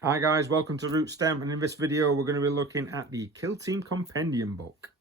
Hi guys, welcome to Root Stem, and in this video we're going to be looking at the Kill Team Compendium book.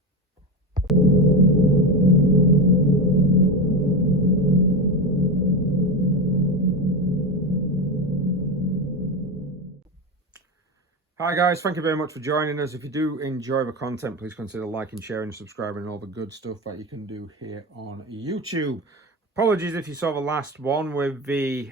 Hi guys, thank you very much for joining us. If you do enjoy the content, please consider liking, sharing, subscribing, and all the good stuff that you can do here on YouTube. Apologies if you saw the last one with the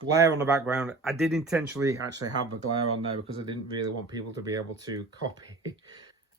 glare on the background. I did intentionally actually have the glare on there because I didn't really want people to be able to copy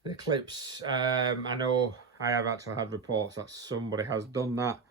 the clips. I know I have actually had reports that somebody has done that,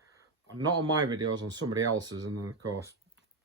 not on my videos, on somebody else's, and then of course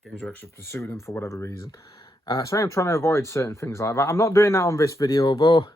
Games Workshop actually pursued them for whatever reason. So I am trying to avoid certain things like that. I'm not doing that on this video though.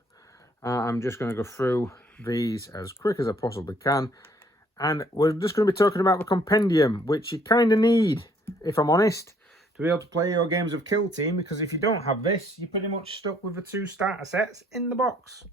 I'm just going to go through these as quick as I possibly can, and we're just going to be talking about the compendium, which you kind of need, if I'm honest, to be able to play your games of Kill Team, because if you don't have this, you're pretty much stuck with the 2 starter sets in the box.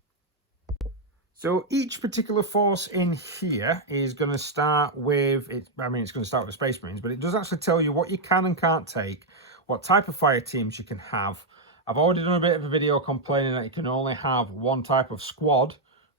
So each particular force in here is going to start with, it's going to start with Space Marines, but it does actually tell you what you can and can't take, what type of fire teams you can have. I've already done a bit of a video complaining that you can only have one type of squad,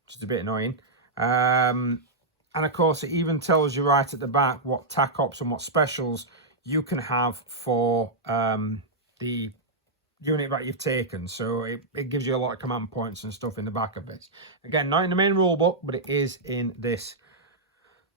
which is a bit annoying. And of course, it even tells you right at the back what tac ops and what specials you can have for the unit that you've taken. So it gives you a lot of command points and stuff in the back of this. Again, not in the main rule book, but it is in this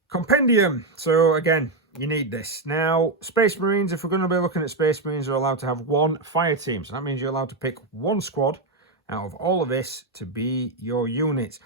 compendium. So again, you need this. Now, Space Marines, if we're going to be looking at Space Marines, are allowed to have 1 fire team. So that means you're allowed to pick 1 squad out of all of this to be your unit.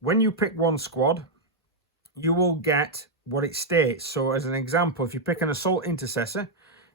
When you pick 1 squad, you will get what it states. So as an example, if you pick an Assault Intercessor,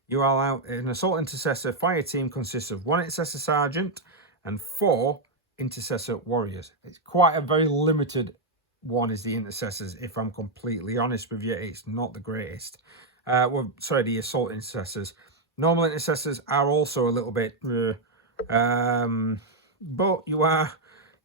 you are allowed an Assault Intercessor fire team consists of 1 Intercessor Sergeant and 4 Intercessor Warriors. It's quite a very limited one, is the Intercessors, if I'm completely honest with you. It's not the greatest. The Assault Intercessors. Normal Intercessors are also a little bit, but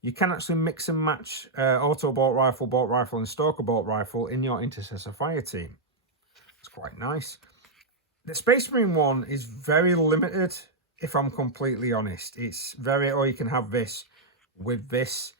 you can actually mix and match Auto Bolt Rifle, and Stalker Bolt Rifle in your Intercessor fire team. It's quite nice. The Space Marine one is very limited, if I'm completely honest. It's very, you can have this with this.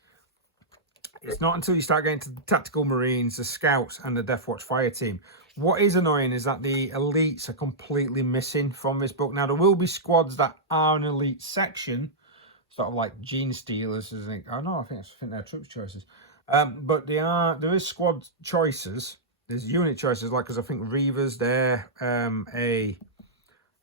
It's not until you start getting to the Tactical Marines, the Scouts, and the Death Watch fire team. What is annoying is that the elites are completely missing from this book. Now, there will be squads that are an elite section, sort of like Genestealers. I think they're troops choices. But there is squad choices. There's unit choices, like, because I think Reavers, they're an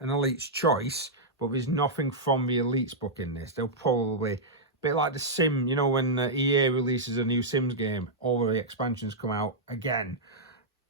elite's choice, but there's nothing from the elites book in this. They'll probably, a bit like the Sim, you know, when EA releases a new Sims game, all of the expansions come out again.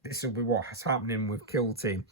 This will be what's happening with Kill Team.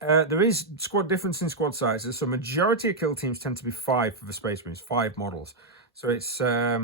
There is squad difference in squad sizes, so majority of Kill Teams tend to be 5 for the Space Marines, 5 models. So it's, I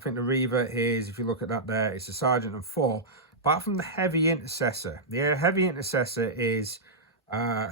think the Reaver is, if you look at that there, it's a Sergeant and 4. Apart from the Heavy Intercessor, the Heavy Intercessor is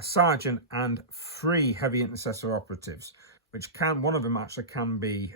Sergeant and 3 Heavy Intercessor Operatives, which one of them actually can be,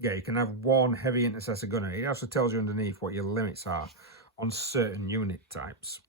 you can have 1 Heavy Intercessor Gunner. It also tells you underneath what your limits are on certain unit types.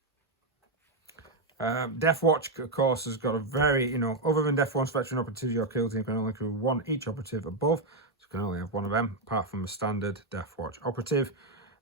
Death Watch, of course, has got a very, other than Death Watch Veteran Operatives, your Kill Team can only include 1 each operative above, so you can only have 1 of them, apart from the standard Death Watch Operative.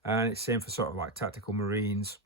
And it's same for sort of like Tactical Marines,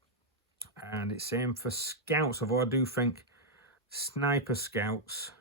and it's same for Scouts, although I do think Sniper Scouts,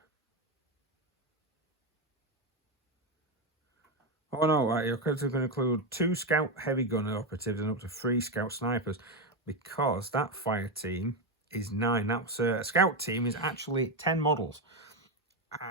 you're going to include 2 Scout Heavy Gunner Operatives and up to 3 Scout Snipers, because that fire team is 9. That's a Scout team is actually 10 models,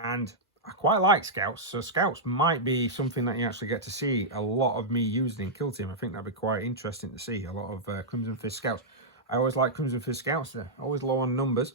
and I quite like Scouts, so Scouts might be something that you actually get to see a lot of me using in Kill Team. I think that'd be quite interesting to see, a lot of Crimson Fist Scouts. I always like Crimson Fist Scouts, they're always low on numbers.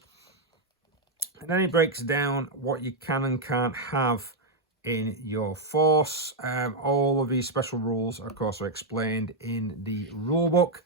And then he breaks down what you can and can't have in your force. All of these special rules, of course, are explained in the rule book.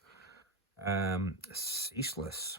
Ceaseless.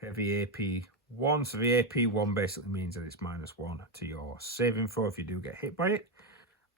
Heavy AP 1, so the AP 1 basically means that it's -1 to your saving throw if you do get hit by it.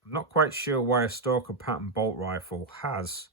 I'm not quite sure why a Stalker Pattern Bolt Rifle has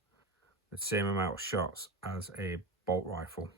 the same amount of shots as a Bolt Rifle.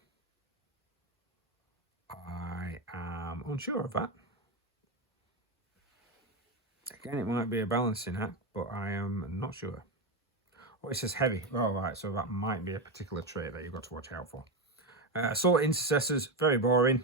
I am unsure of that. Again, it might be a balancing act, but I am not sure. Oh, it says heavy. Oh, right, so that might be a particular trait that you've got to watch out for. Assault intercessors, very boring.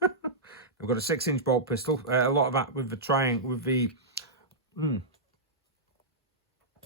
We've got a 6-inch bolt pistol. A lot of that with the triangle, with the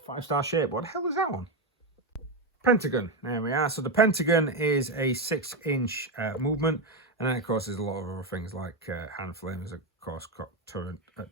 5-star shape. What the hell is that one? Pentagon. There we are. So the Pentagon is a 6-inch movement, and then of course there's a lot of other things like hand flamers, of course, torrent. I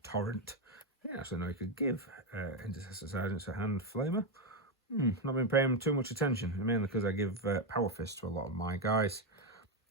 didn't actually know you could give intercessor sergeants a hand flamer. Not been paying too much attention, mainly because I give power fist to a lot of my guys.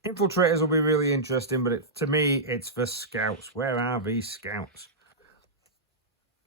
Infiltrators will be really interesting, but to me, it's for scouts. Where are these scouts?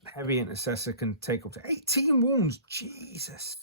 Heavy intercessor can take up to 18 wounds. Jesus.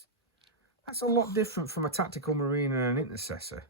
That's a lot different from a tactical marine and an intercessor.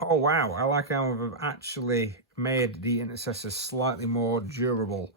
Oh, wow. I like how I've actually made the intercessor slightly more durable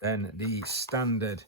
than the standard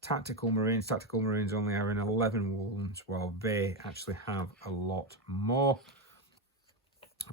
tactical marines. Tactical marines only having 11 wounds, while they actually have a lot more.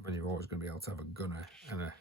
But you're always going to be able to have a gunner and a...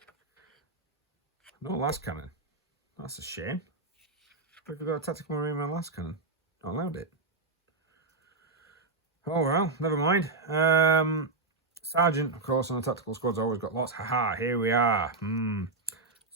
No last cannon. That's a shame. But if you've got a tactical marine and a last cannon, not allowed it. Oh well, never mind. Sergeant, of course, on the tactical squad's always got lots. Haha, here we are.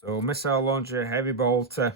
So missile launcher, heavy bolter.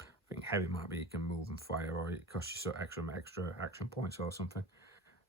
I think heavy might be you can move and fire, or it costs you extra action points or something.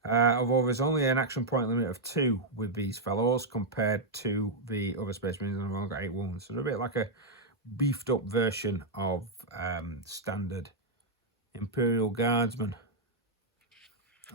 Although there's only an action point limit of 2 with these fellows compared to the other Space Marines, and I've only got 8 wounds. So they're a bit like a beefed up version of standard Imperial Guardsmen.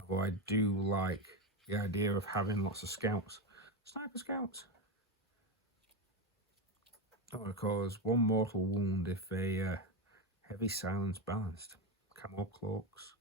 Although I do like the idea of having lots of scouts. Sniper scouts. That would cause 1 mortal wound if a heavy silence balanced. Camo cloaks.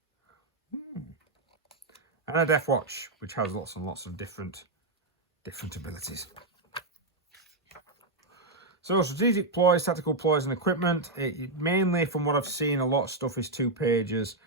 And a Death Watch, which has lots and lots of different abilities. So strategic ploys, tactical ploys and equipment. Mainly from what I've seen, a lot of stuff is 2 pages.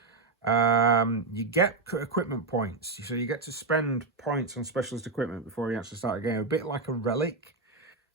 You get equipment points. So you get to spend points on specialist equipment before you actually start a game. A bit like a relic.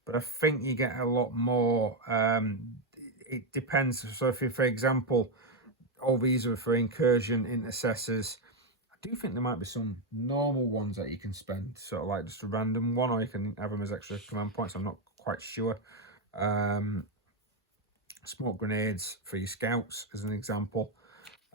But I think you get a lot more. It depends. So if you, for example, all these are for incursion intercessors, I do think there might be some normal ones that you can spend, sort of like just a random one, or you can have them as extra command points. I'm not quite sure. Smoke grenades for your scouts, as an example.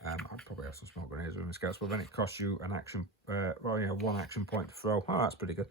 I'd probably have some smoke grenades with my scouts, but then it costs you an action, 1 action point to throw. Oh, that's pretty good.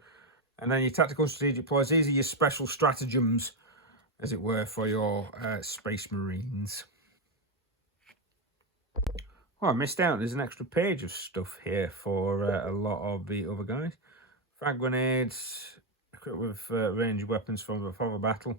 And then your tactical strategic ploys. These are your special stratagems, as it were, for your Space Marines. Oh, I missed out. There's an extra page of stuff here for a lot of the other guys. Frag grenades, equipped with ranged weapons for the battle.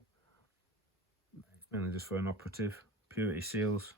It's mainly just for an operative. Purity seals.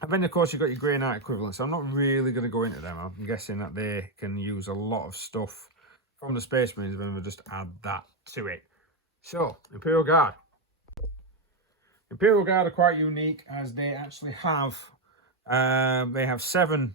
And then, of course, you've got your Grey Knight equivalents. I'm not really going to go into them. I'm guessing that they can use a lot of stuff from the Space Marines, and we'll just add that to it. So, Imperial Guard. Imperial Guard are quite unique, as they actually have they have 7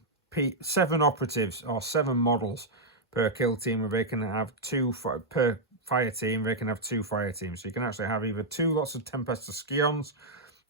operatives, or 7 models per kill team, where they can have 2 per fire team. They can have 2 fire teams, so you can actually have either 2 lots of Tempestor Scions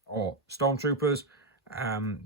or Stormtroopers.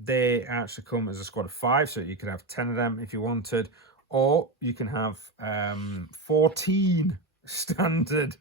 They actually come as a squad of 5, so you could have 10 of them if you wanted, or you can have 14 standard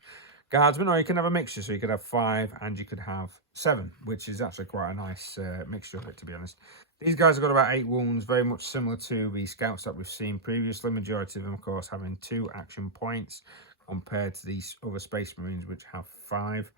guardsmen, or you can have a mixture, so you could have 5 and you could have 7, which is actually quite a nice mixture of it, to be honest. These guys have got about 8 wounds, very much similar to the scouts that we've seen previously. Majority of them, of course, having 2 action points compared to these other Space Marines, which have 5.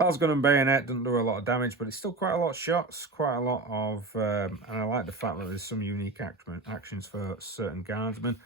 Osgun and Bayonet doesn't do a lot of damage, but it's still quite a lot of shots, quite a lot of... and I like the fact that there's some unique actions for certain guardsmen.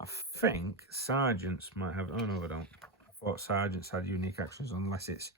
I think Sergeants might have... Oh, no, they don't. I thought Sergeants had unique actions, unless it's...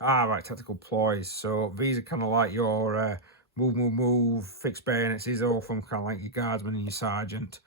Ah, right, tactical ploys. So these are kind of like your move, fixed bayonets. These are all from kind of like your Guardsman and your Sergeant.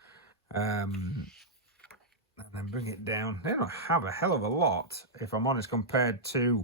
And then bring it down. They don't have a hell of a lot, if I'm honest, compared to...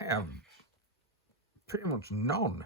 They have pretty much none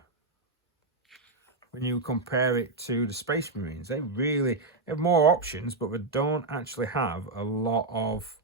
when you compare it to the Space Marines. They really have more options, but they don't actually have a lot of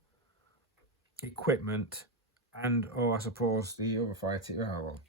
equipment, and, oh, I suppose the other fighting. Oh, well,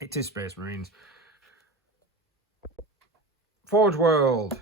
it is Space Marines. Forge World,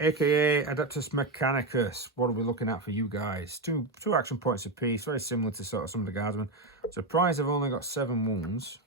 aka Adeptus Mechanicus. What are we looking at for you guys? Two action points apiece, very similar to sort of some of the guardsmen. Surprised I've only got 7 wounds.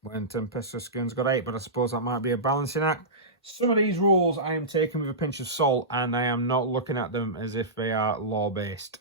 When Tempestuous Skin's got 8, but I suppose that might be a balancing act. Some of these rules I am taking with a pinch of salt, and I am not looking at them as if they are lore-based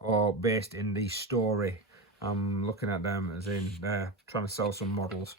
or based in the story. I'm looking at them as in they're trying to sell some models.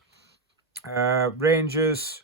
Rangers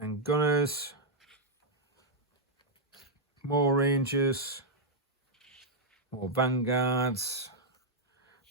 and Gunners. More Rangers. More Vanguards.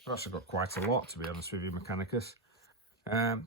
I've actually got quite a lot, to be honest with you, Mechanicus.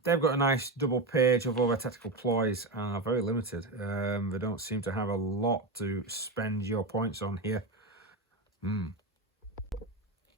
They've got a nice double page of all their tactical ploys and are very limited. They don't seem to have a lot to spend your points on here.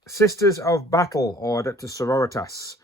Sisters of Battle, or Adeptus Sororitas.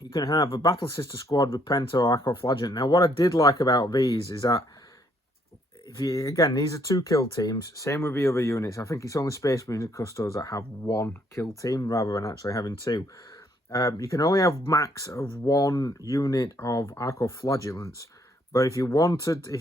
You can have a Battle Sister Squad, Repenter, or Arcoflagellant. Now, what I did like about these is that, again, these are 2 kill teams. Same with the other units. I think it's only Space Marines and Custodes that have 1 kill team rather than actually having 2. You can only have max of 1 unit of Arcoflagellants. But if you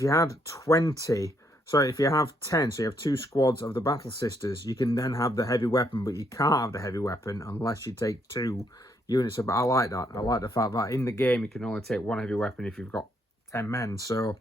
had 20, sorry, if you have 10, so you have 2 squads of the Battle Sisters, you can then have the heavy weapon, but you can't have the heavy weapon unless you take 2 units. But I like that. I like the fact that in the game you can only take 1 heavy weapon if you've got 10 men. So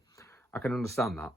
I can understand that.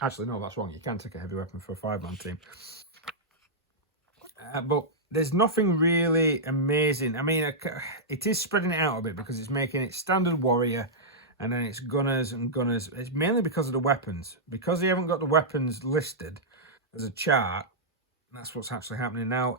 Actually, no, that's wrong. You can take a heavy weapon for a 5-man team. But there's nothing really amazing. I mean, it is spreading it out a bit because it's making it standard warrior and then it's gunners and gunners. It's mainly because of the weapons. Because they haven't got the weapons listed as a chart, that's what's actually happening. Now,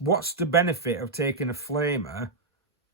what's the benefit of taking a flamer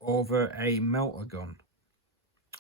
over a melter gun?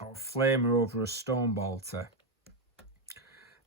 Or a flamer over a stone bolter?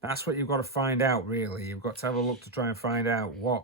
That's what you've got to find out, really. You've got to have a look to try and find out what...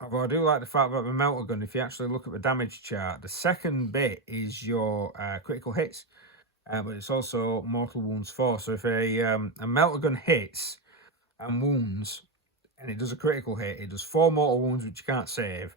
Although I do like the fact that the melter gun, if you actually look at the damage chart, the second bit is your critical hits, but it's also mortal wounds 4. So if a melter gun hits and wounds, and it does a critical hit, it does 4 mortal wounds, which you can't save,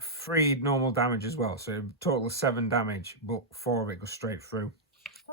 3 normal damage as well. So a total of 7 damage, but 4 of it goes straight through.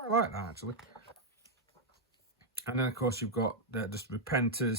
I like that, actually. And then, of course, you've got just Repenter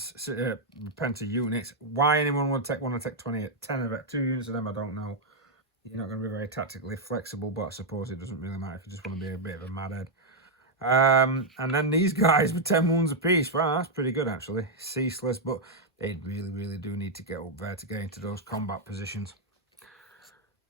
units. Why anyone would want to take 10 of it? 2 units of them, I don't know. You're not going to be very tactically flexible, but I suppose it doesn't really matter if you just want to be a bit of a madhead. And then these guys with 10 wounds apiece. Wow, that's pretty good, actually. Ceaseless, but they really, really do need to get up there to get into those combat positions.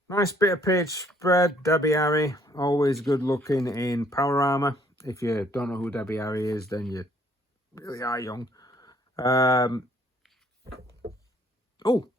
Nice bit of page spread. Debbie Harry, always good looking in power armor. If you don't know who Debbie Harry is, then you really are young. Oh,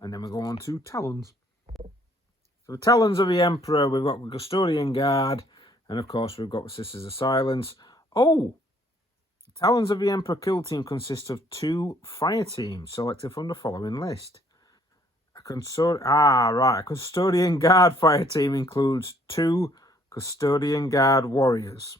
and then we go on to Talons. So the Talons of the Emperor, we've got the Custodian Guard, and of course we've got the Sisters of Silence. Oh, the Talons of the Emperor kill team consists of 2 fire teams selected from the following list. A Custodian Guard fire team includes 2 Custodian Guard warriors.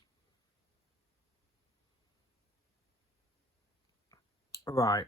Right,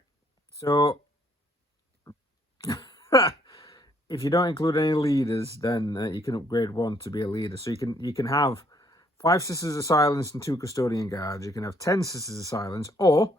so if you don't include any leaders, then you can upgrade 1 to be a leader. So you can have 5 Sisters of Silence and 2 Custodian Guards. You can have 10 Sisters of Silence, or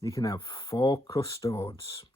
you can have 4 Custodes.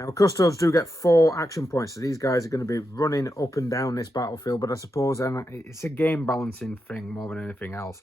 Now, Custodes do get 4 action points, so these guys are going to be running up and down this battlefield, but I suppose it's a game balancing thing more than anything else.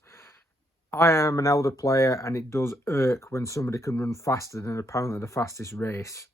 I am an Eldar player, and it does irk when somebody can run faster than apparently the fastest race,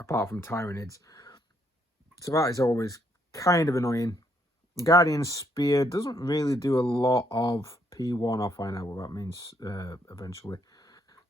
apart from Tyranids. So that is always kind of annoying. Guardian Spear doesn't really do a lot of P1. I'll find out what that means eventually.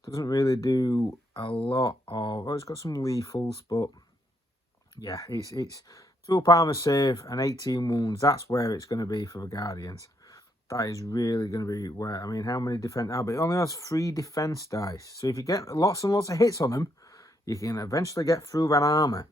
Doesn't really do a lot of... Oh, it's got some lethals, but... Yeah, it's 2 armor save and 18 wounds. That's where it's going to be for the Guardians. That is really going to be where... I mean, how many defense... but it only has 3 defense dice. So if you get lots and lots of hits on them, you can eventually get through that armor.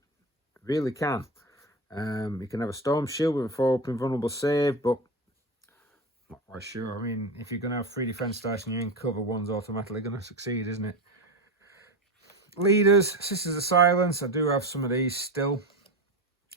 It really can. You can have a Storm Shield with a 4 open vulnerable save, but... Not quite sure. I mean, if you're going to have 3 defense dice and you're in cover, 1's automatically going to succeed, isn't it? Leaders, Sisters of Silence. I do have some of these still.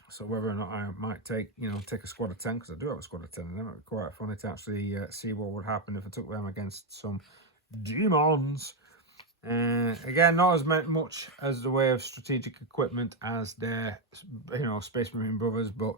So whether or not I might take a squad of 10, because I do have a squad of 10, and it might be quite funny to actually see what would happen if I took them against some Daemons. Again, not as much as the way of strategic equipment as their, Space Marine brothers, but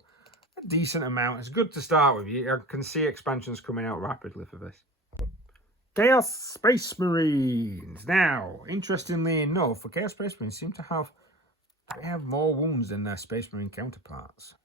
a decent amount. It's good to start with. I can see expansions coming out rapidly for this. Chaos Space Marines. Now, interestingly enough, the Chaos Space Marines seem to have more wounds than their Space Marine counterparts.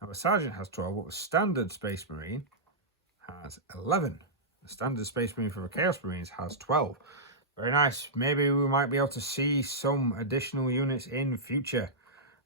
Now, the Sergeant has 12, but the Standard Space Marine has 11. The Standard Space Marine for the Chaos Marines has 12. Very nice. Maybe we might be able to see some additional units in future.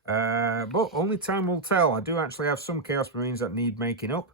But only time will tell. I do actually have some Chaos Marines that need making up.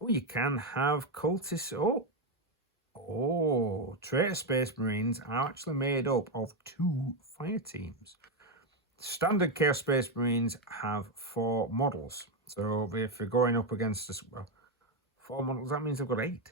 Oh, you can have Cultists. Oh, Traitor Space Marines are actually made up of 2 fire teams. Standard Chaos Space Marines have 4 models. So if you're going up against this, 4 models, that means they've got 8.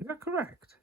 Is that correct?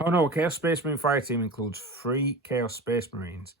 Oh no, Chaos Space Marine Fire Team includes 3 Chaos Space Marines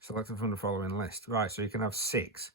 selected from the following list. Right, so you can have 6.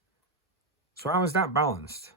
So how is that balanced?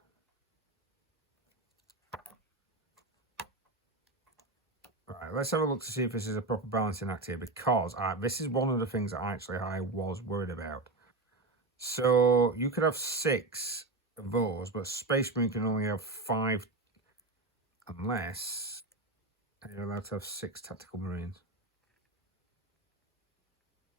Right, let's have a look to see if this is a proper balancing act here, because this is one of the things that I was worried about. So you could have 6 of those, but Space Marine can only have 5 unless you're allowed to have 6 Tactical Marines.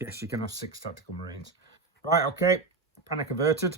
Yes, you can have 6 Tactical Marines. Right, okay. Panic averted.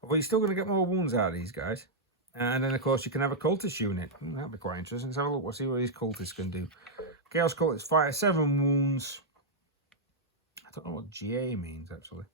But you're still going to get more wounds out of these guys. And then, of course, you can have a cultist unit. That'll be quite interesting. Let's have a look. We'll see what these cultists can do. Chaos Cultists fire 7 wounds. I don't know what GA means, actually.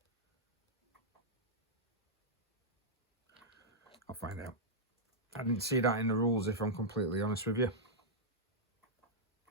I'll find out. I didn't see that in the rules, if I'm completely honest with you.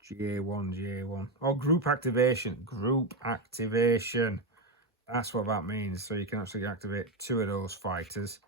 GA1. Oh, group activation. Group activation. That's what that means. So you can actually activate 2 of those fighters.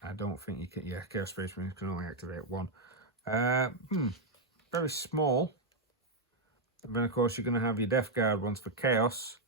I don't think you can. Yeah, Chaos Space Marines can only activate 1. Very small. And then, of course, you're going to have your Death Guard ones for Chaos.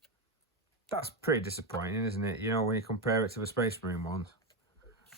That's pretty disappointing, isn't it? You know, when you compare it to the Space Marine ones.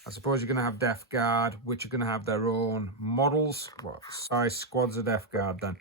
I suppose you're going to have Death Guard, which are going to have their own models. What size squads of Death Guard then?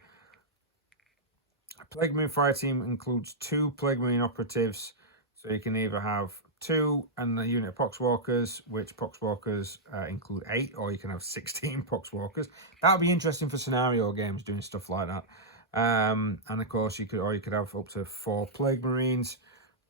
A Plague Marine Fire Team includes 2 Plague Marine Operatives. So you can either have 2 and a unit of Poxwalkers, which Poxwalkers include 8, or you can have 16 Poxwalkers. That would be interesting for scenario games, doing stuff like that. And of course, you could have up to 4 Plague Marines.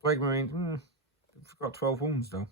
Plague Marine, they've got 12 wounds though.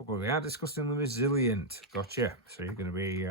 Oh, but we are discussing the resilient. Gotcha. So you're going to be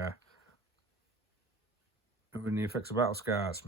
having the effects of battle scars.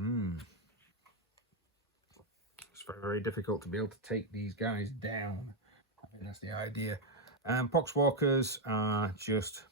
It's very, very difficult to be able to take these guys down. I think that's the idea. Poxwalkers are just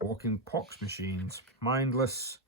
walking pox machines. Mindless.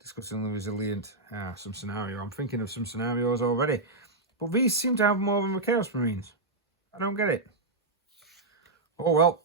Discussing the resilient. Some scenario. I'm thinking of some scenarios already. But these seem to have more than the Chaos Marines. I don't get it. Oh well.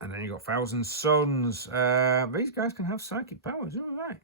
And then you got Thousand Suns. These guys can have psychic powers, all right.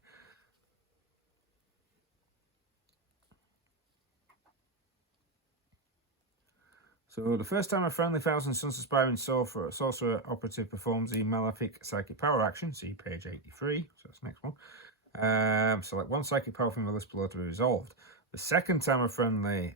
So the first time a friendly Thousand Suns aspiring sorcerer operative performs the Malefic psychic power action, see page 83, so that's the next one. Select 1 psychic power from the list below to be resolved. The second time a friendly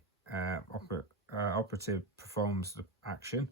operative performs the action,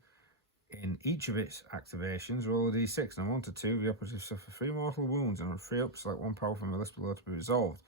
in each of its activations, roll a d6. And on 1 to 2, the operative suffer 3 mortal wounds, and on 3 up, select 1 power from the list below to be resolved.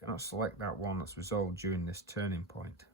You cannot select that one that's resolved during this turning point.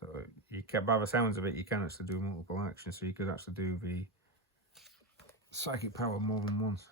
So, by the sounds of it, you can actually do multiple actions. So you could actually do the psychic power more than once.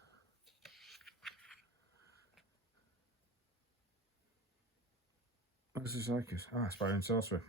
What's this like? Aspiring sorcerer.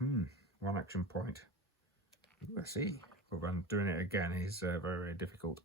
1 action point. Ooh, I see. But when doing it again is very, very difficult.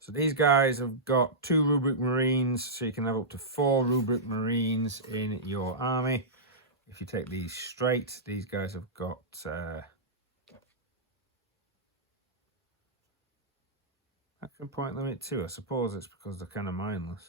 So these guys have got 2 Rubric Marines, so you can have up to 4 Rubric Marines in your army. If you take these straight, these guys have got Action point limit 2. I suppose it's because they're kind of mindless.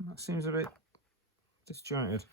That seems a bit disjointed.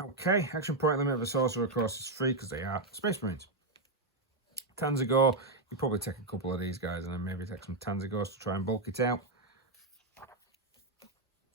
Okay, action point limit of a sorcerer, of course, is 3 because they are Space Marines. Tanzagor, you probably take a couple of these guys and then maybe take some Tanzagors to try and bulk it out.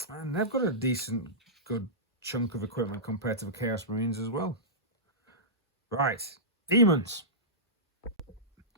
And they've got a decent, good chunk of equipment compared to the Chaos Marines as well. Right, Demons.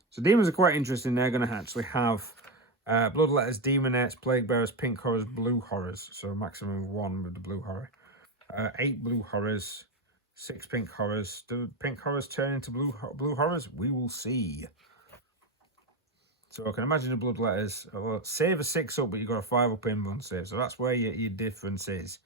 So Demons are quite interesting. They're going to actually have Bloodletters, Demonettes, Plague Bearers, Pink Horrors, Blue Horrors. So a maximum of 1 with the Blue Horror. 8 Blue Horrors, 6 Pink Horrors. Do Pink Horrors turn into Blue Horrors? We will see. So I can imagine the Bloodletters. Well, save a 6 up, but you've got a 5 up in one save. So that's where your difference is.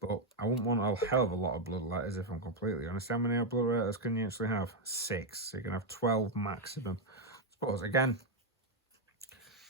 But I wouldn't want a hell of a lot of Bloodletters if I'm completely honest. How many Bloodletters can you actually have? 6. So you can have 12 maximum. I suppose, again,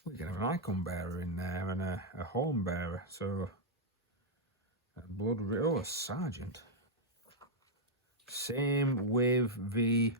we can have an Icon Bearer in there and a Horn Bearer. So, a Sergeant. Same with the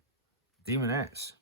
Demonettes.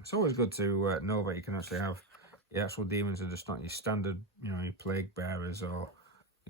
It's always good to know that you can actually have the actual demons are just not your standard, your Plague Bearers or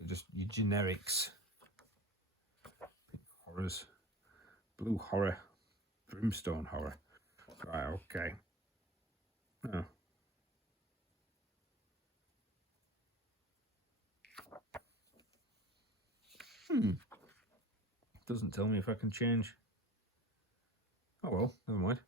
just your generics. Pink Horrors, Blue Horror, Brimstone Horror. Right, okay. Oh. Doesn't tell me if I can change. Oh well, never mind.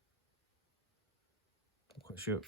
I'm quite sure.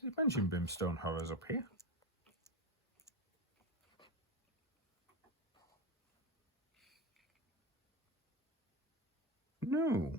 Did it mention Brimstone Horrors up here? No.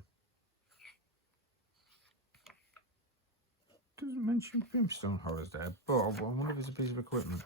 Doesn't mention Brimstone Horrors there, but I wonder if it's a piece of equipment.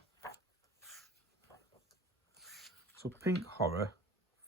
So Pink Horror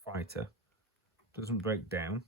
Fighter doesn't break down.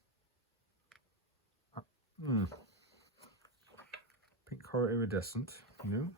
Pink Horror Iridescent, no.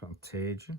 Contagion.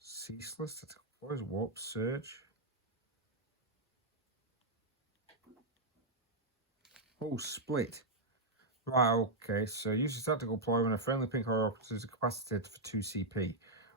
Ceaseless, what is Warp Surge? Oh, Split. Right, okay, so use your tactical ploy when a friendly Pink Horror is incapacitated for 2 CP,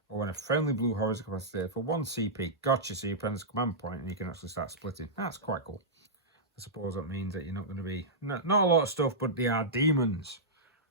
or when a friendly Blue Horror is incapacitated for 1 CP. Gotcha, so you press a command point and you can actually start splitting. That's quite cool. I suppose that means that you're not going to be... Not a lot of stuff, but they are demons.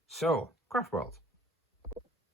So, Craft World.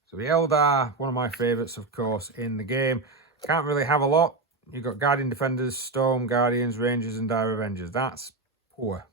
So the Eldar, one of my favourites, of course, in the game. Can't really have a lot. You've got Guardian Defenders, Storm Guardians, Rangers, and Dire Avengers. That's poor.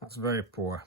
That's very poor.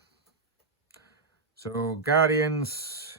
So, Guardians.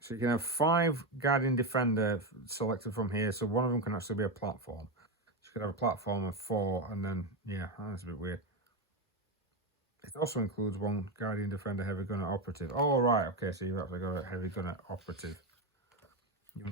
So, you can have 5 Guardian Defender selected from here. So, one of them can actually be a platform. So, you could have a platform of 4, and then, yeah, that's a bit weird. It also includes 1 Guardian Defender Heavy Gunner Operative. Oh, right, okay, so you've actually got a Heavy Gunner Operative.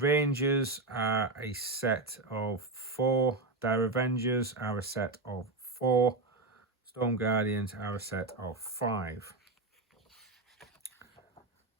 Rangers are a set of 4. Dire Avengers are a set of 4. Storm Guardians are a set of 5.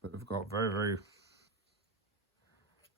But they've got very, very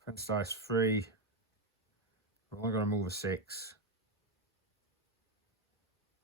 defense dice 3. We're only going to move a 6.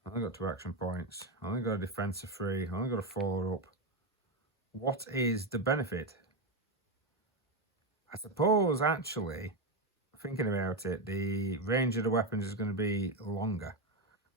I only got 2 action points. I only got a defense of 3. I only got a 4 up. What is the benefit? I suppose, actually, thinking about it, the range of the weapons is going to be longer.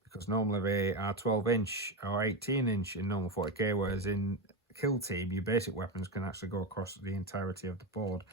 Because normally they are 12-inch or 18-inch in normal 40k, whereas in Kill Team, your basic weapons can actually go across the entirety of the board.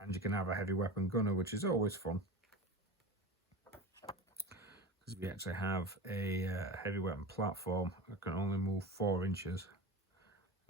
And you can have a heavy weapon gunner, which is always fun. Because we actually have a heavy weapon platform that can only move 4 inches.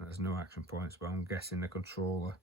There's no action points, but I'm guessing the controller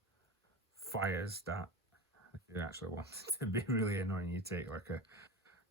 fires that. If you actually want it to be really annoying, you take like a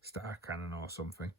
star cannon or something.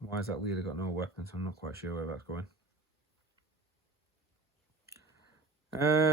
Why has that leader got no weapons? I'm not quite sure where that's going.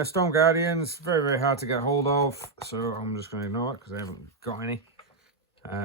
Storm Guardians, very, very hard to get hold of, so I'm just going to ignore it because I haven't got any.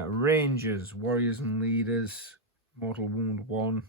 Rangers, Warriors and Leaders, Mortal Wound 1,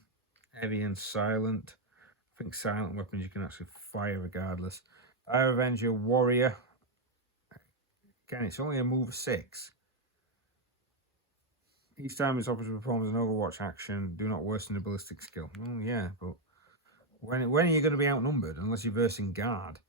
Heavy and Silent. I think silent weapons you can actually fire regardless. Dire Avenger, Warrior. Again, it's only a move of 6. Each time its operative performs an Overwatch action, do not worsen the ballistic skill. Oh, yeah, but when are you going to be outnumbered unless you're versing Guard?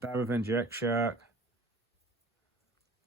Dire Avenger, X-Shark.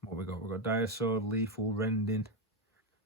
What we got? We've got Dire Sword, Lethal, Rending,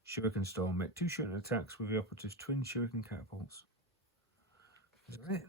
Shuriken Storm. Make 2 shooting attacks with the operative's twin Shuriken catapults. Is that it?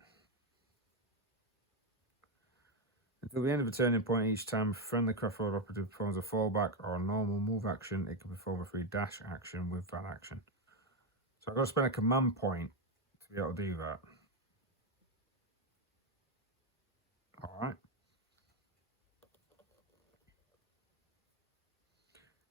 Until the end of a turning point, each time a friendly craft order operative performs a fallback or a normal move action, it can perform a free dash action with that action. So I've got to spend a command point to be able to do that. Alright.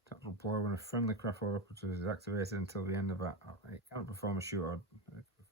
Tactical deploy when a friendly craft order operative is activated until the end of that. It can't perform a shoot or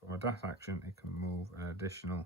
perform a dash action, it can move an additional.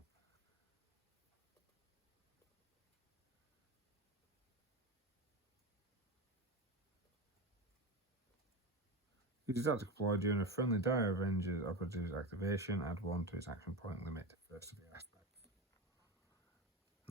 Use tactical deploy during a friendly Dire Avenger operative's activation, add 1 to its action point limit. First of the aspects.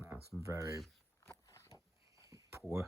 That's very poor.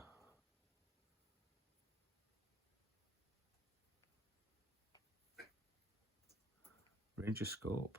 Ranger Scope.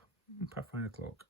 Pathfinder Cloak.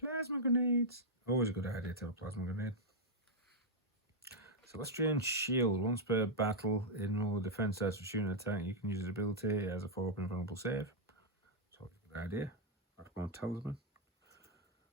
Plasma Grenades. Always a good idea to have a Plasma Grenade. Celestian Shield. Once per battle, in all defense sets for shooting attack, you can use its ability as a follow-up and vulnerable save. So always a good idea. Backbone Talisman.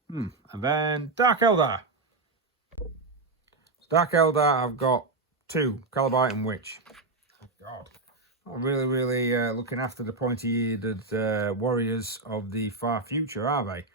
And then Dark Eldar. So Dark Eldar, I've got 2, Calibite and Witch. Oh God. Not really looking after the pointy-eared warriors of the far future, are they?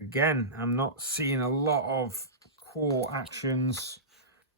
Again, I'm not seeing a lot of cool actions.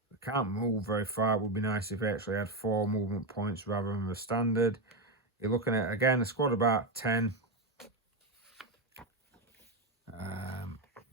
They can't move very far. It would be nice if they actually had 4 movement points rather than the standard. You're looking at, again, a squad about 10.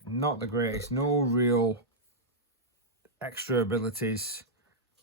Not the greatest. No real extra abilities.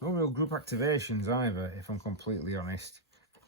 No real group activations either, if I'm completely honest.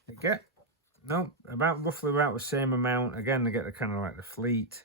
They get, no, roughly about the same amount. Again, they get the kind of like the fleet.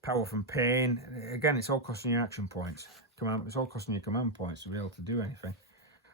Power from Pain. Again, it's all costing you action points. It's all costing you command points to be able to do anything.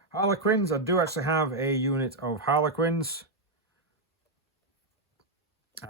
Harlequins. I do actually have a unit of Harlequins.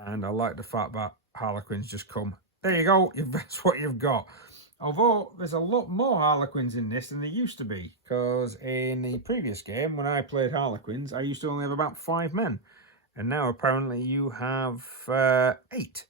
And I like the fact that Harlequins just come. There you go. That's what you've got. Although, there's a lot more Harlequins in this than there used to be. Because in the previous game, when I played Harlequins, I used to only have about 5 men. And now, apparently, you have 8.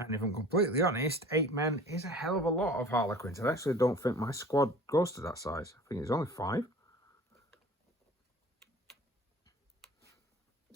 And if I'm completely honest, 8 men is a hell of a lot of Harlequins. I actually don't think my squad goes to that size. I think it's only 5.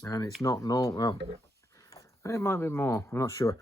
And it's not well, it might be more. I'm not sure.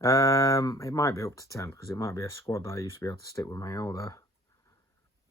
It might be up to 10 because it might be a squad that I used to be able to stick with my Eldar.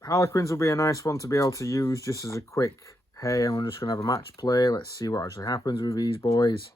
Harlequins will be a nice one to be able to use just as a quick, hey, I'm just going to have a match play. Let's see what actually happens with these boys.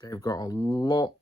They've got a lot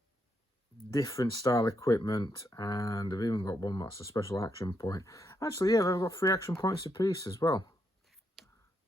different style equipment, and they've even got one that's a special action point. Actually, yeah, they've got 3 action points apiece as well.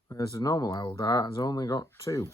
Whereas the normal Eldar has only got 2.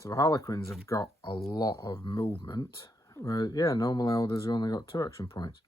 So the Harlequins have got a lot of movement. Yeah, normal Eldars have only got 2 action points.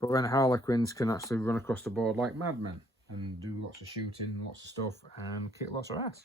But then Harlequins can actually run across the board like madmen and do lots of shooting, lots of stuff, and kick lots of ass.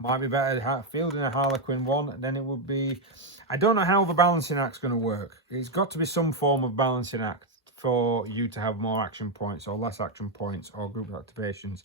Might be better fielding a Harlequin one than it would be. I don't know how the balancing act's going to work. It's got to be some form of balancing act for you to have more action points or less action points or group activations.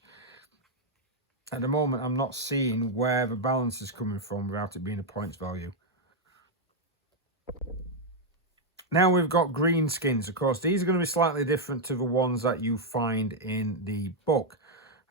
At the moment, I'm not seeing where the balance is coming from without it being a points value. Now we've got green skins. Of course, these are going to be slightly different to the ones that you find in the book.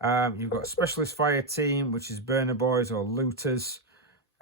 You've got a specialist fire team, which is burner boys or looters.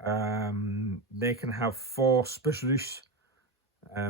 They can have 4 specialists.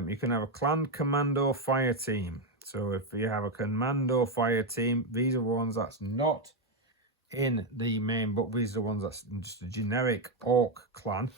You can have a clan commando fire team. So if you have a commando fire team, these are ones that's not in the main book. These are the ones that's just a generic orc clan.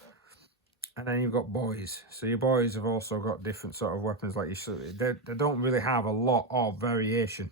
And then you've got boys. So your boys have also got different sort of weapons. Like they don't really have a lot of variation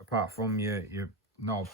apart from your knob.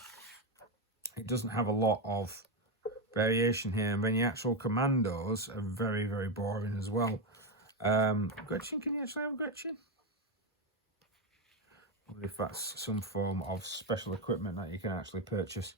It doesn't have a lot of variation here. And then your actual commandos are very, very boring as well. Gretchen, can you actually have Gretchen? I wonder if that's some form of special equipment that you can actually purchase.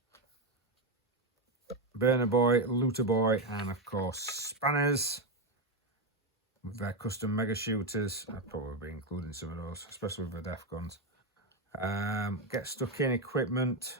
Burner Boy, Looter Boy, and of course Spanners with their custom mega shooters. I'd probably be including some of those, especially with the def guns. Get stuck in equipment.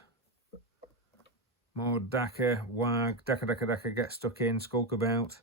More Daka, Wag, Daka, get stuck in, skulk about.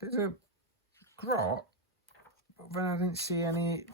There's a grot, but then I didn't see any.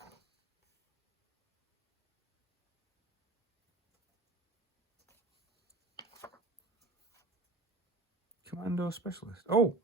Commando specialist. Oh,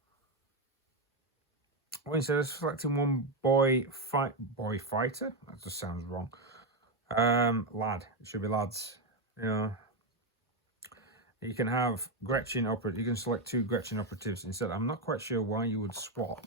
instead of selecting one boy fighter, that just sounds wrong. Lad, it should be lads. You know, you can have Gretchen operative. You can select 2 Gretchen operatives instead. I'm not quite sure why you would swap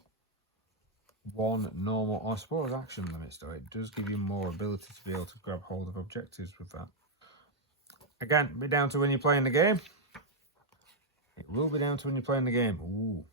one normal. I suppose action limits though. It does give you more ability to be able to grab hold of objectives with that. Again, be down to when you're playing the game. It will be down to when you're playing the game. Ooh.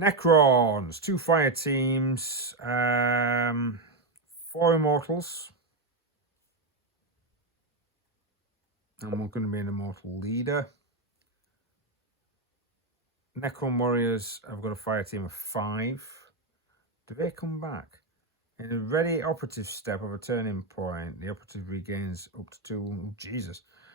Necrons, 2 fire teams, 4 immortals. And we're going to be an immortal leader. Necron warriors, I've got a fire team of 5. Do they come back? In a ready operative step of a turning point, the operative regains up to 2. Oh, Jesus.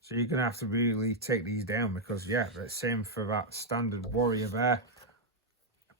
So you're going to have to really take these down because, yeah, the same for that standard warrior there.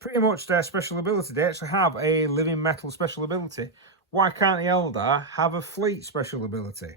Pretty much their special ability. They actually have a living metal special ability. Why can't the Eldar have a fleet special ability?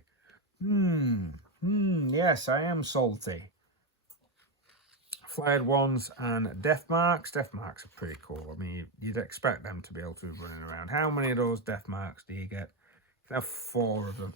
Yes, I am salty. Flared ones and death marks. Death marks are pretty cool. I mean, you'd expect them to be able to be running around. How many of those death marks do you get? You can have 4 of them.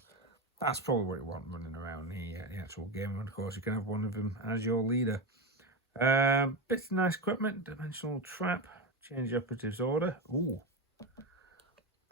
That's probably what you want running around the actual game. And of course, you can have one of them as your leader. Bit of nice equipment. Dimensional trap. Change the operative's order. Ooh.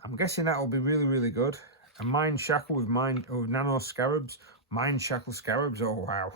I'm guessing that'll be really, really good. A mind shackle with nano scarabs. Mind shackle scarabs. Oh, wow.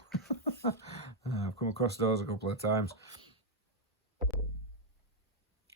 I've come across those a couple of times.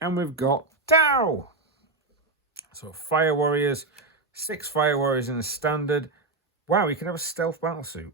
And we've got Tau. So fire warriors. 6 fire warriors in the standard. Wow, you can have a stealth battle suit.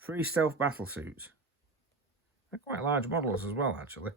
3 stealth battle suits. They're quite large models as well, actually.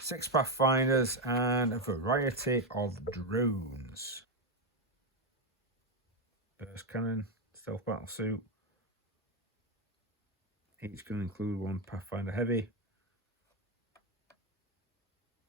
6 pathfinders and a variety of drones. Burst cannon, stealth battle suit. Each can include 1 pathfinder heavy.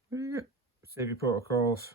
What do you get? Save your protocols.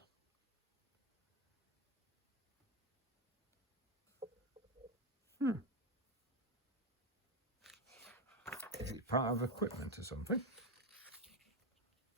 Is it part of equipment or something?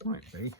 Might be.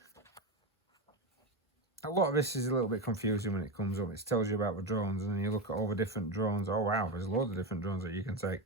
A lot of this is a little bit confusing when it comes up. It tells you about the drones, and then you look at all the different drones. Oh wow, there's loads of different drones that you can take.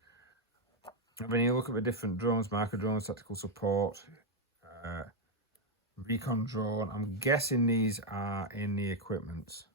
And then you look at the different drones, marker drones, tactical support, recon drone. I'm guessing these are in the equipments.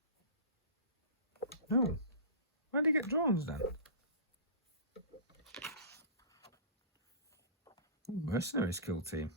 No. Where do you get drones then? Ooh, mercenaries kill team.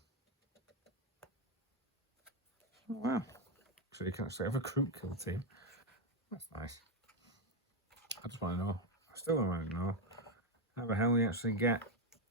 Oh wow. So you can actually have a group kill team. That's nice. I just want to know. I still don't want to know how the hell you actually get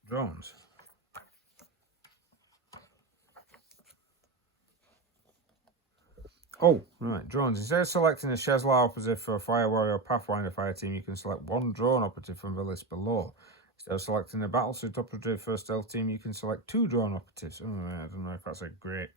drones. Oh, right, drones. Instead of selecting a Shezlar operative for a Fire Warrior or Pathfinder fire team, you can select 1 drone operative from the list below. Instead of selecting a battlesuit operative for a stealth team, you can select 2 drone operatives. Oh, I don't know if that's a great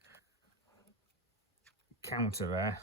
counter there.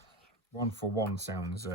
1 for 1 sounds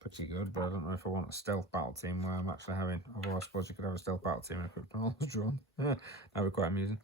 pretty good, but I don't know if I want a stealth battle team where I'm actually having. Although I suppose you could have a stealth battle team and equip all the drone. That would be quite amusing.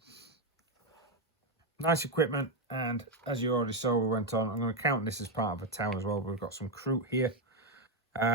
Nice equipment, and as you already saw, we went on. I'm going to count this as part of a tower as well. We've got some crew here,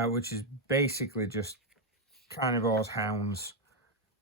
which is basically just carnivores, hounds.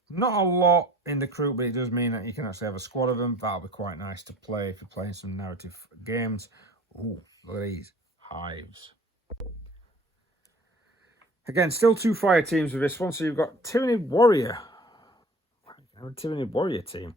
Not a lot in the crew, but it does mean that you can actually have a squad of them. That'll be quite nice to play if you're playing some narrative games. Ooh, look at these hives. Again, still 2 fire teams with this one. So you've got Tyranid Warrior. A Tyranid Warrior team.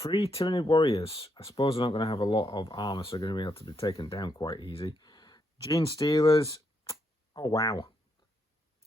3 Tyranid warriors. I suppose they're not going to have a lot of armor, so they're going to be able to be taken down quite easy. Genestealers. Oh, wow.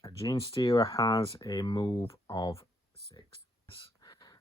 A Genestealer has a move of 6.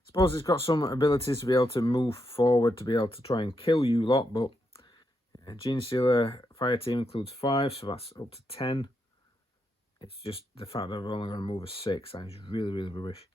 Suppose it's got some abilities to be able to move forward to be able to try and kill you lot, but Genestealer fire team includes 5, so that's up to 10. It's just the fact that we're only going to move a 6. That is really, really rubbish.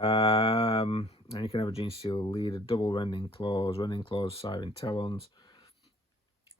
And you can have a Genestealer leader, double Rending Claws, Scything Talons.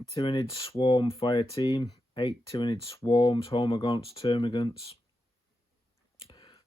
Tyranid Swarm fire team, 8 Tyranid Swarms, Hormagaunts, Termagants.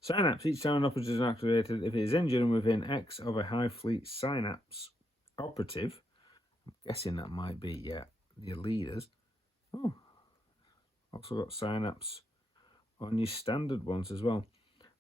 Synapse. Each time an operative is activated, if it is injured and within X of a High Fleet Synapse operative, I'm guessing that might be, your leaders. Oh, also got Synapse on your standard ones as well.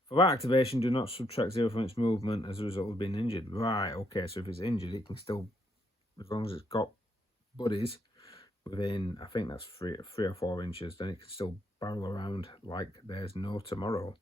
For that activation, do not subtract 0 from its movement as a result of being injured. Right, okay, so if it's injured, it can still, as long as it's got buddies within, I think that's 3 or 4 inches, then it can still barrel around like there's no tomorrow.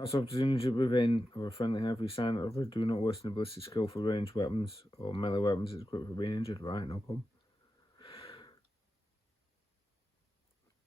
Also, if it's injured within or a friendly heavy sign of do not worsen the ballistic skill for ranged weapons or melee weapons. It's equipped for being injured. Right, no problem.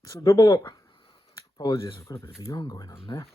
So double up. Apologies, I've got a bit of a yawn going on there.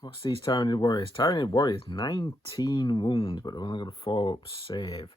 What's these Tyranid warriors? Tyranid warriors, 19 wounds, but they've only got a 4-up save.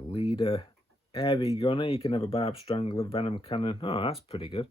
Leader, heavy gunner. You can have a barb strangler, venom cannon. Oh, that's pretty good.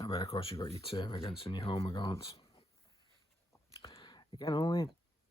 And then, of course, you've got your Termagants and your Hormagaunts. Again, only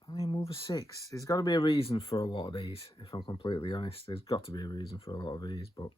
move a 6. There's got to be a reason for a lot of these, if I'm completely honest. There's got to be a reason for a lot of these, but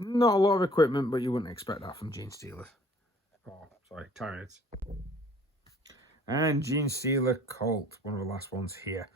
not a lot of equipment, but you wouldn't expect that from Genestealers. Oh, sorry, Tyranids. And Genestealer Cult, one of the last ones here.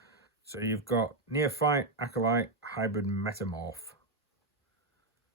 So you've got Neophyte, Acolyte, Hybrid, Metamorph.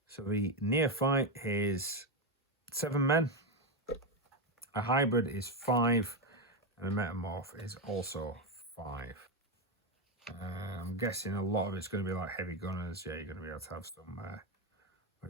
So the Neophyte is 7 men, a Hybrid is 5, and a Metamorph is also 5. I'm guessing a lot of it's going to be like heavy gunners. Yeah, you're going to be able to have some.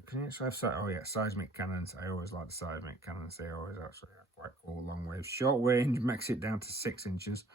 Can you actually have? Oh yeah, seismic cannons. I always like the seismic cannons. They always actually are quite cool. Long range, short range makes it down to 6 inches.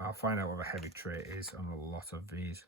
I'll find out what the heavy trait is on a lot of these.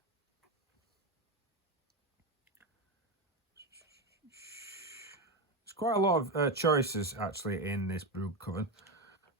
Quite a lot of choices actually in this Brood Coven,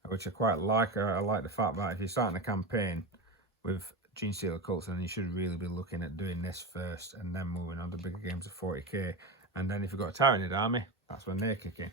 which I quite like. I like the fact that if you're starting a campaign with Genestealer Cults, then you should really be looking at doing this first and then moving on to bigger games of 40k. And then if you've got a Tyranid army, that's when they kick in.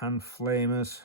Hand Flamers.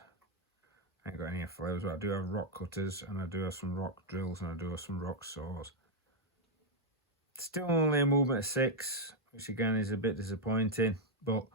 I ain't got any flamers, but I do have rock cutters, and I do have some rock drills, and I do have some rock saws. Still only a movement of 6, which again is a bit disappointing, but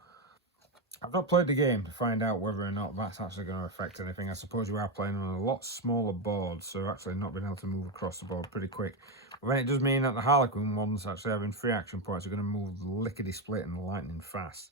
I've not played the game to find out whether or not that's actually going to affect anything. I suppose you are playing on a lot smaller board, so actually not being able to move across the board pretty quick. But then it does mean that the Harlequin ones actually having 3 action points are going to move lickety-split and lightning fast,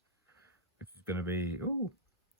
which is going to be,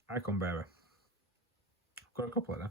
Icon Bearer. I've got a couple of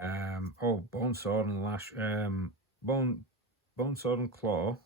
them. Bone Sword and Lash, Bone Sword and Claw.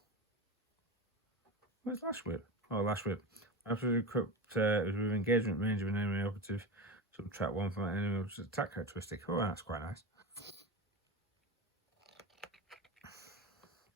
Where's Lash Whip? Oh, Lash Whip. After equipped with engagement range of an enemy operative, subtract 1 from that enemy operative attack characteristic. Oh, that's quite nice.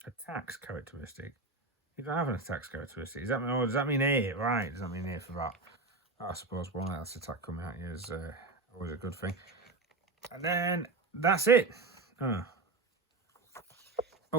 Attacks characteristic. You don't have an attacks characteristic. Does that mean 8? Right, does that mean 8 for that? I suppose one less attack coming at you is always a good thing. And then that's it. Oh,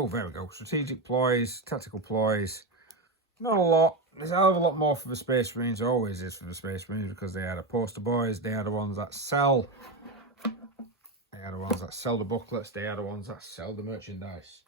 there we go. Strategic ploys, tactical ploys. Not a lot. There's a hell of a lot more for the Space Marines. There always is for the Space Marines, because they are the poster boys. They are the ones that sell. They are the ones that sell the booklets. They are the ones that sell the merchandise.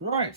Right.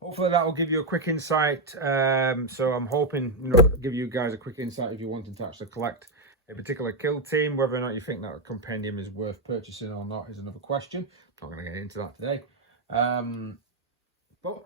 Hopefully that will give you a quick insight. So I'm hoping, give you guys a quick insight if you're wanting to actually collect a particular kill team. Whether or not you think that a compendium is worth purchasing or not is another question. Not going to get into that today. But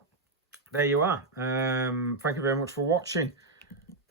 there you are. Thank you very much for watching.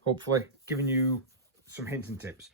Hopefully giving you some hints and tips.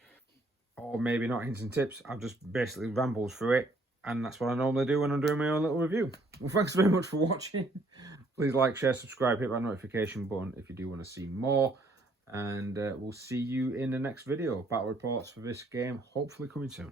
Or maybe not hints and tips. I've just basically rambled through it. And that's what I normally do when I'm doing my own little review. Well, thanks very much for watching. Please like, share, subscribe, hit that notification button if you do want to see more. And we'll see you in the next video. Battle reports for this game hopefully coming soon.